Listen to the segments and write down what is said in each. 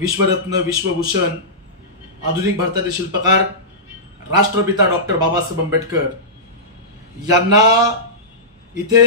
विश्वरत्न, विश्वभूषण, आधुनिक भारताचे शिल्पकार, राष्ट्रपिता डॉक्टर बाबासाहेब आंबेडकर यांना इथे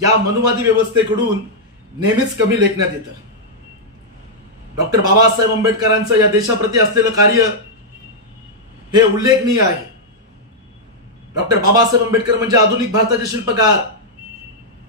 या मनुवादी व्यवस्थेकडून नेहमीच कमी लेखण्यात येतं. डॉक्टर बाबासाहेब आंबेडकरांचं या देशाप्रती असलेलं कार्य हे उल्लेखनीय आहे. डॉक्टर बाबासाहेब आंबेडकर म्हणजे आधुनिक भारताचे शिल्पकार.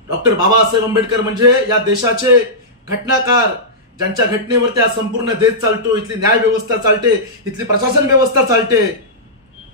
डॉक्टर बाबासाहेब आंबेडकर म्हणजे या देशाचे घटनाकार, ज्यांच्या घटनेवरती हा संपूर्ण देश चालतो, इथली न्याय व्यवस्था चालते, इथली प्रशासन व्यवस्था चालते.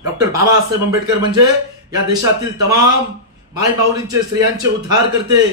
डॉक्टर बाबासाहेब आंबेडकर म्हणजे या देशातील तमाम माय माऊलींचे, स्त्रियांचे उद्धार करते.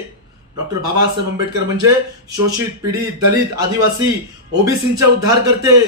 डॉक्टर बाबासाहेब आंबेडकर म्हणजे शोषित, पीडित, दलित, आदिवासी, ओबीसींचा उद्धार करते.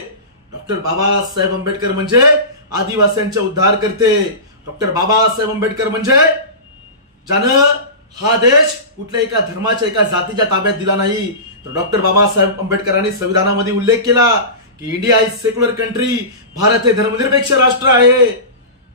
डॉक्टर बाबासाहेब आंबेडकर म्हणजे आदिवासींचा उद्धार करते. डॉक्टर बाबासाहेब आंबेडकर म्हणजे ज्यानं हा देश कुठल्या एका धर्माच्या, एका जातीच्या ताब्यात दिला नाही. तर डॉक्टर बाबासाहेब आंबेडकरांनी संविधानामध्ये उल्लेख केला की India is secular country, Bharat हे धर्मनिरपेक्ष राष्ट्र आहे.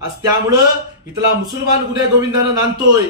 आज त्यामुळं इथला मुसलमान गुन्हे गोविंदानं नांदतोय.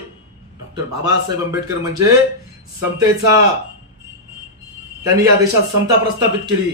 डॉक्टर बाबासाहेब आंबेडकर म्हणजे समतेचा, त्यांनी या देशात समता प्रस्थापित केली.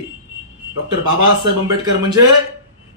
डॉक्टर बाबासाहेब आंबेडकर म्हणजे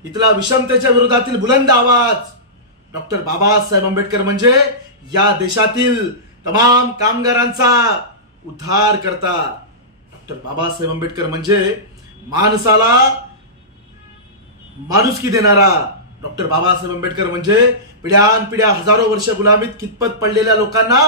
इथला विषमतेच्या विरोधातील बुलंद आवाज. डॉक्टर बाबासाहेब आंबेडकर म्हणजे या देशातील तमाम कामगारांचा उद्धार करता. डॉक्टर बाबासाहेब आंबेडकर म्हणजे माणसाला माणुसकी देणारा. डॉक्टर बाबासाहेब आंबेडकर म्हणजे पिढ्यानपिढ्या, हजारो वर्ष गुलामीत खितपत पडलेल्या लोकांना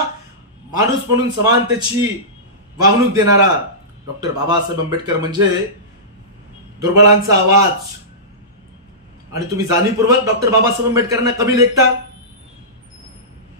माणूस म्हणून समानतेची वागणूक देणारा. डॉक्टर बाबासाहेब आंबेडकर म्हणजे दुर्बलांचा आवाज. आणि तुम्ही जाणीवपूर्वक डॉक्टर बाबासाहेब आंबेडकरांना कमी लेखता.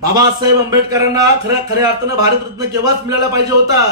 बाबासाहेब आंबेडकरांना खऱ्या अर्थानं भारतरत्न केव्हाच मिळाला पाहिजे होता,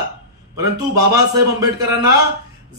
परंतु बाबासाहेब आंबेडकरांना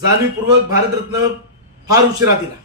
जाणीवपूर्वक भारतरत्न फार उशिरा दिला.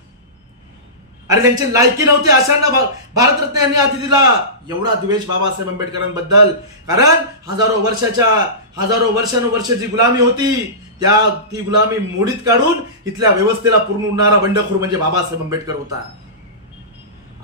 अरे त्यांची लायकी नव्हती अशांना भारतरत्न यांनी आधी दिला. एवढा द्वेष बाबासाहेब आंबेडकरांबद्दल, कारण हजारो वर्षानुवर्ष जी गुलामी होती ती गुलामी मोडीत काढून इथल्या व्यवस्थेला पूर्ण उडणारा बंडखोर म्हणजे बाबासाहेब आंबेडकर होता.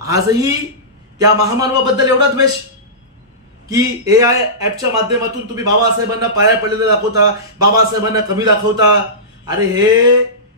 आजही त्या महामानवाबद्दल एवढा द्वेष की AI ऍपच्या माध्यमातून तुम्ही बाबासाहेबांना पाया पडलेलं दाखवता, बाबासाहेबांना कमी दाखवता. अरे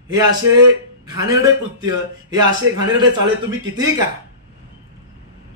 हे असे घाणेरडे कृत्य, हे असे घाणेरडे चाळे तुम्ही कितीही करा,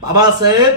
बाबासाहेब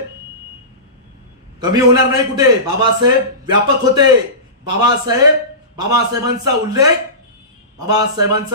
कमी होणार नाही कुठे. बाबासाहेब व्यापक होते. बाबासाहेबांचा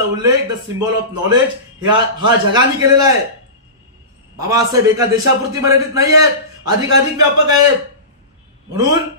उल्लेख द सिम्बॉल ऑफ नॉलेज हा जगाने केलेला आहे. बाबासाहेब एका देशापुरती मर्यादित नाही आहेत, अधिकाधिक व्यापक आहेत. म्हणून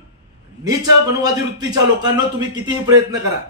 नीच मनुवादी वृत्तीच्या लोकांना तुम्ही कितीही प्रयत्न करा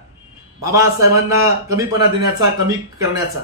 बाबासाहेबांना कमीपणा देण्याचा, कमी करण्याचा,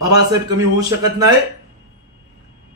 बाबासाहेब कमी होऊ शकत नाही.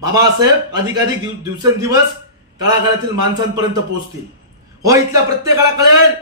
बाबासाहेब अधिकाधिक दिवसेंदिवस तळागाळातील माणसांपर्यंत पोहोचतील. हो, इथल्या प्रत्येकाला कळेल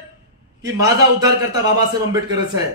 की माझा उद्धार करता बाबासाहेब आंबेडकरच आहे.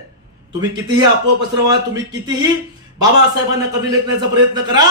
तुम्ही कितीही अफवा पसरवा, तुम्ही कितीही बाबासाहेबांना कमी लेखण्याचा प्रयत्न करा,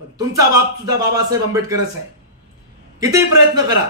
पण तुमचा बाप सुद्धा बाबासाहेब आंबेडकरच आहे. कितीही प्रयत्न करा,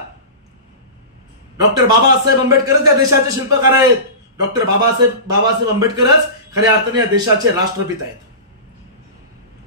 डॉक्टर बाबासाहेब आंबेडकरच या देशाचे शिल्पकार आहेत. डॉक्टर बाबासाहेब आंबेडकरच खऱ्या अर्थाने या देशाचे राष्ट्रपिता आहेत.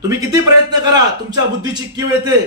तुम्ही किती प्रयत्न करा, तुमच्या बुद्धीची कीव येते.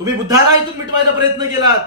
तुम्ही बुद्धाला इथून मिटवायचा प्रयत्न केलात.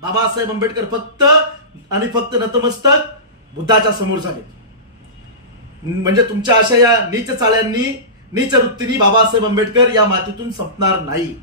बाबासाहेब आंबेडकर फक्त नतमस्तक बुद्धाच्या समोर झाले. म्हणजे तुमच्या अशा या नीच चाळ्यांनी, नीच वृत्तीने बाबासाहेब आंबेडकर या मातीतून संपणार नाही.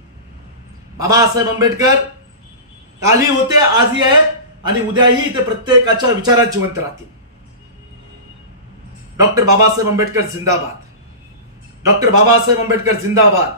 बाबासाहेब आंबेडकर काली होते, आजही आहेत आणि उद्याही ते प्रत्येकाच्या विचारात जिवंत राहतील. डॉक्टर बाबासाहेब आंबेडकर जिंदाबाद. डॉक्टर बाबासाहेब आंबेडकर जिंदाबाद.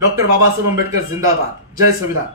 डॉक्टर बाबासाहेब आंबेडकर जिंदाबाद. जय संविधान.